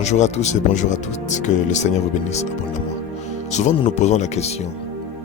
Bonjour à tous et bonjour à toutes, que le Seigneur vous bénisse abondamment. Souvent nous nous posons la question,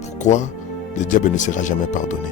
pourquoi le diable ne sera jamais pardonné?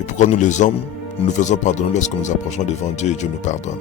Et pourquoi nous les hommes, nous nous faisons pardonner lorsque nous approchons devant Dieu et Dieu nous pardonne?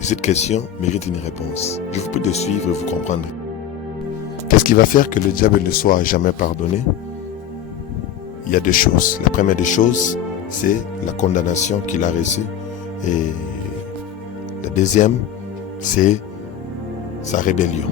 Et cette question mérite une réponse. Je vous prie de suivre et vous comprendre. Qu'est-ce qui va faire que le diable ne soit jamais pardonné? Il y a deux choses. La première des choses, c'est la condamnation qu'il a reçue. Et la deuxième, c'est sa rébellion.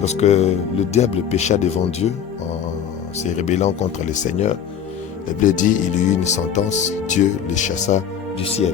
Lorsque le diable pécha devant Dieu, en se rébellant contre le Seigneur, la Bible dit il y eut une sentence, Dieu le chassa du ciel.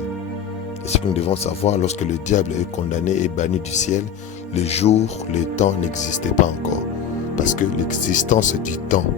Et ce que nous devons savoir, lorsque le diable est condamné et banni du ciel, le jour, le temps n'existait pas encore. Parce que l'existence du temps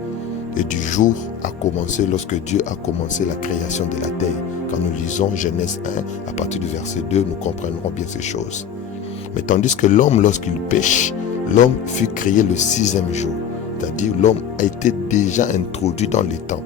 et du jour a commencé lorsque Dieu a commencé la création de la terre. Quand nous lisons Genèse 1, à partir du verset 2, nous comprendrons bien ces choses. Mais tandis que l'homme, lorsqu'il pêche, l'homme fut créé le 6e jour. C'est-à-dire l'homme a été déjà introduit dans les temps.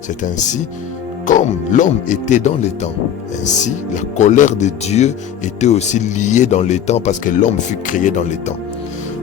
C'est ainsi, comme l'homme était dans les temps, ainsi la colère de Dieu était aussi liée dans les temps parce que l'homme fut créé dans les temps.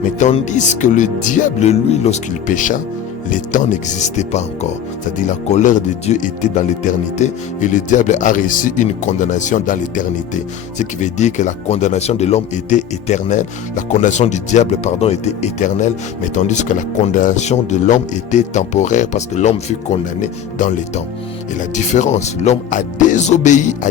Mais tandis que le diable, lui, lorsqu'il pécha, les temps n'existaient pas encore. C'est-à-dire la colère de Dieu était dans l'éternité et le diable a reçu une condamnation dans l'éternité. Ce qui veut dire que la condamnation de l'homme était éternelle, la condamnation du diable, était éternelle, mais tandis que la condamnation de l'homme était temporaire parce que l'homme fut condamné dans les temps. Et la différence, l'homme a désobéi à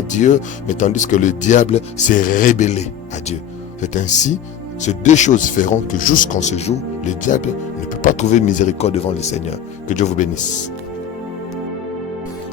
Dieu, mais tandis que le diable s'est rébellé à Dieu. C'est ainsi, ces deux choses feront que jusqu'en ce jour, le diable ne peut pas trouver miséricorde devant le Seigneur. Que Dieu vous bénisse.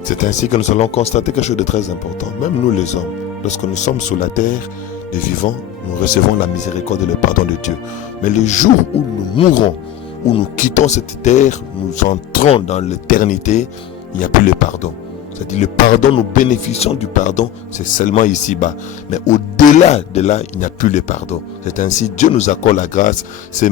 C'est ainsi que nous allons constater quelque chose de très important. Même nous les hommes, lorsque nous sommes sur la terre des vivants, nous recevons la miséricorde et le pardon de Dieu. Mais le jour où nous mourrons, où nous quittons cette terre, nous entrons dans l'éternité, il n'y a plus le pardon. C'est-à-dire le pardon, nous bénéficions du pardon, c'est seulement ici-bas. Mais au-delà de là, il n'y a plus le pardon. C'est ainsi, Dieu nous accorde la grâce. C'est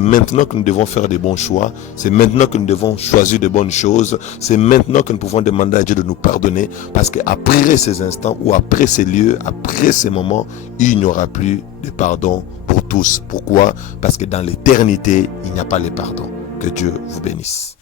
maintenant que nous devons faire des bons choix. C'est maintenant que nous devons choisir de bonnes choses. C'est maintenant que nous pouvons demander à Dieu de nous pardonner. Parce qu'après ces instants ou après ces lieux, après ces moments, il n'y aura plus de pardon pour tous. Pourquoi? Parce que dans l'éternité, il n'y a pas le pardon. Que Dieu vous bénisse.